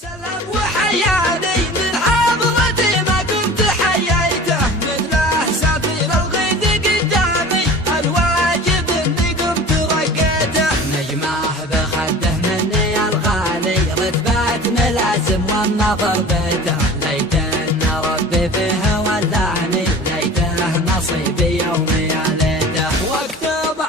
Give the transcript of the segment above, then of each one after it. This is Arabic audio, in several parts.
سلام وحياني من حضرتي ما كنت حييته، من له سفير الغيث قدامي الواجب اني قمت رقيته. نجمه بخده مني الغالي رتبات ملازم والنظر بيته، ليت ان ربي فيه ولعني ليته نصيبي يومي يا ليته. واكتب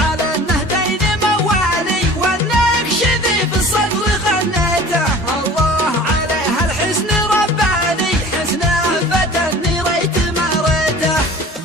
على النهدين موالي والنقش ذي في الصدر خنيته، الله عليها الحسن رباني حسنه فتني ريت ما ريته.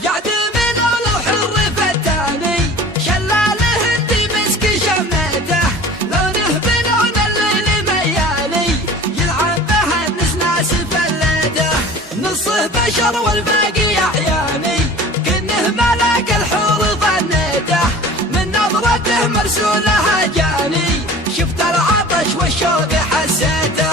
يعدم لوح الرفتاني شلاله هندي مسك شميته، لونه بلون الليل ميالي يلعب بها النسناس فليته. نصه بشر والباقي احياني كنه ملاك الحور ظنيته، من نظرته مرسولها جاني شفت العطش والشوق حسيته.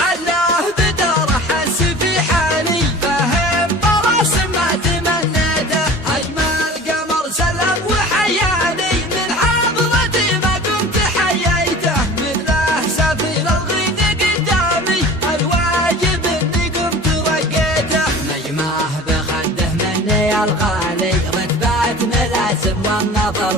علاه بدار حس في حالي فهم براس ما تمنيته، اجمل قمر سلام وحياني من حضرتي ما كنت حييته، من له سفير الغيث قدامي الواجب اني قمت رقيته. نجمه بخده مني الغالي رتبات ملازم والنظر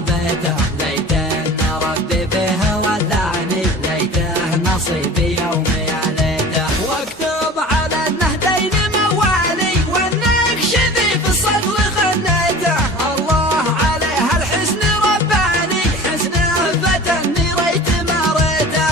بيته، ليت ان ربي فيه ولعني ليته نصيبي يومي يا ليته. واكتب على النهدين موالي والنقش ذي في الصدر خنيته، الله عليها الحسن رباني حسنه فتني ريت ما ريته.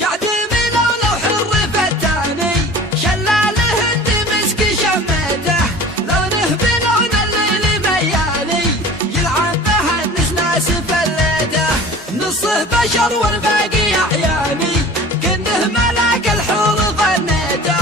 يعدم لوح الرفتاني شلاله هندي مسك شميته، لونه بلون الليل ميالي يلعب بها النسناس فليته. نصه بشر والباقي احياني كنه ملاك الحور ظنيته،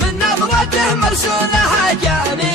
من نظرته مرسولها جاني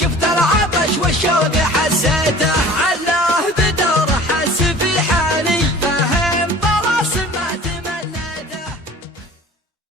شفت العطش والشوق